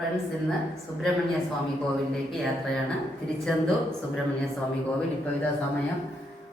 Friends, ഇന്ന് സുബ്രഹ്മണ്യ സ്വാമി കോവിലിലേക്ക് യാത്രയാണ്. തിരുച്ചെന്തൂർ സുബ്രഹ്മണ്യ സ്വാമി കോവിൽ. ഇപ്പോൾ ഇതാ സമയം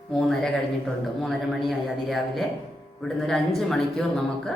3:30 കഴിഞ്ഞിട്ടുണ്ട്. 3:30 മണിയായി അതിരാവിലെ. ഇവിടുന്ന് ഒരു 5 മണിക്കൂർ നമുക്ക്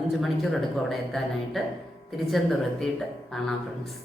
5 മണിക്കൂർ എടുക്കും അവിടെ എത്താനായിട്ട്. തിരുച്ചെന്തൂർ എത്തിയിട്ട് കാണാം ഫ്രണ്ട്സ്.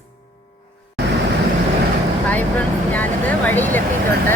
ഹായ് ഫ്രണ്ട്സ്, ഞാനിത് വഴിയിലെത്തിയിട്ടുണ്ട്.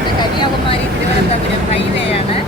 ഇത് കന്യാകുമാരി തിരുവനന്തപുരം ഹൈവേ ആണ്.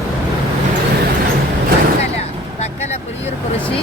തക്കല പുലിയൂർ കുറിശി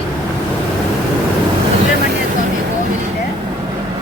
സുബ്രഹ്മണ്യ സ്വാമി കോവിലിൽ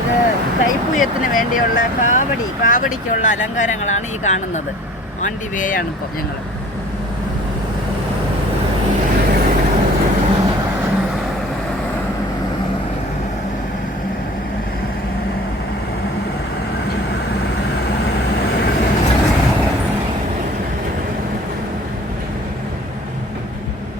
ഇത് തൈപ്പൂയത്തിന് വേണ്ടിയുള്ള കാവടിക്കുള്ള അലങ്കാരങ്ങളാണ് ഈ കാണുന്നത്. ഓൺ ദി വേ ആണ് ഇപ്പോൾ ഞങ്ങൾ.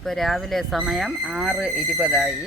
ഇപ്പോൾ രാവിലെ സമയം 6:20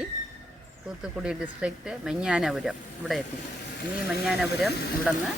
തൂത്തുക്കുടി ഡിസ്ട്രിക്റ്റ് മഞ്ഞാനപുരം ഇവിടെ എത്തി. ഇനി മഞ്ഞാനപുരം ഇവിടെ നിന്ന്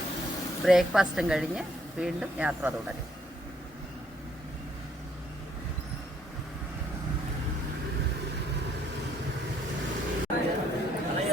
ബ്രേക്ക്ഫാസ്റ്റും കഴിഞ്ഞ് വീണ്ടും യാത്ര തുടരും.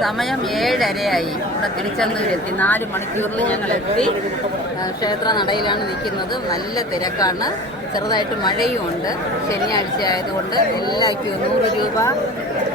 സമയം 7:30 ഇവിടെ തിരുച്ചെന്തൂരെത്തി. 4 മണിക്കൂറിൽ ഞങ്ങളെത്തി. ക്ഷേത്ര നടയിലാണ് നിൽക്കുന്നത്. നല്ല തിരക്കാണ്. ചെറുതായിട്ട് മഴയും ഉണ്ട്. ശനിയാഴ്ച ആയതുകൊണ്ട് എല്ലാ ക്യൂ 100 രൂപ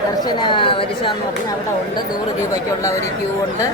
ദർശന വരിശ എന്ന് പറഞ്ഞാൽ അവിടെ ഉണ്ട്. 100 രൂപയ്ക്കുള്ള ഒരു ക്യൂ ഉണ്ട്.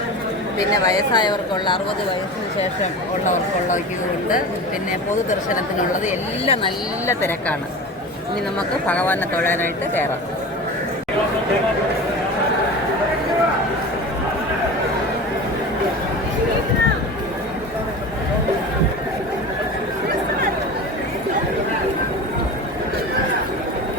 പിന്നെ വയസ്സായവർക്കുള്ള 60 വയസ്സിന് ശേഷം ഉള്ളവർക്കുള്ള ക്യൂ ഉണ്ട്. പിന്നെ പൊതുദർശനത്തിനുള്ളത് എല്ലാം നല്ല തിരക്കാണ്. ഇനി നമുക്ക് ഭഗവാനെ തൊഴാനായിട്ട് കയറാം.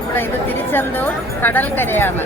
ഇവിടെ ഇത് തിരുച്ചെന്തൂർ കടൽക്കരയാണ്.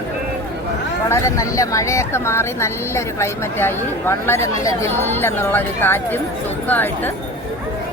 വളരെ നല്ല മഴയൊക്കെ മാറി നല്ലൊരു ക്ലൈമറ്റായി. വളരെ നല്ല ജില്ലെന്നുള്ളൊരു കാറ്റും സുഖമായിട്ട്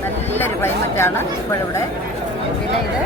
നല്ലൊരു ക്ലൈമറ്റാണ് ഇപ്പോഴിവിടെ. പിന്നെ ഇത്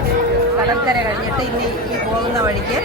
കടൽക്കര കഴിഞ്ഞിട്ട് ഇനി ഈ പോകുന്ന വഴിക്ക്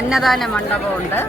അന്നദാന മണ്ഡപമുണ്ട്.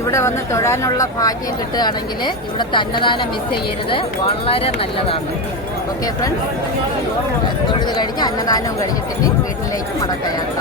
ഇവിടെ വന്ന് തൊഴാനുള്ള ഭാഗ്യം കിട്ടുകയാണെങ്കിൽ ഇവിടുത്തെ അന്നദാനം മിസ് ചെയ്യരുത്. വളരെ നല്ലതാണ്. ഓക്കെ ഫ്രണ്ട്സ്, തൊഴുത് കഴിഞ്ഞ് അന്നദാനവും കഴിഞ്ഞിട്ട് വീട്ടിലേക്ക് മടക്ക യാത്ര.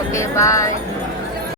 Okay, by.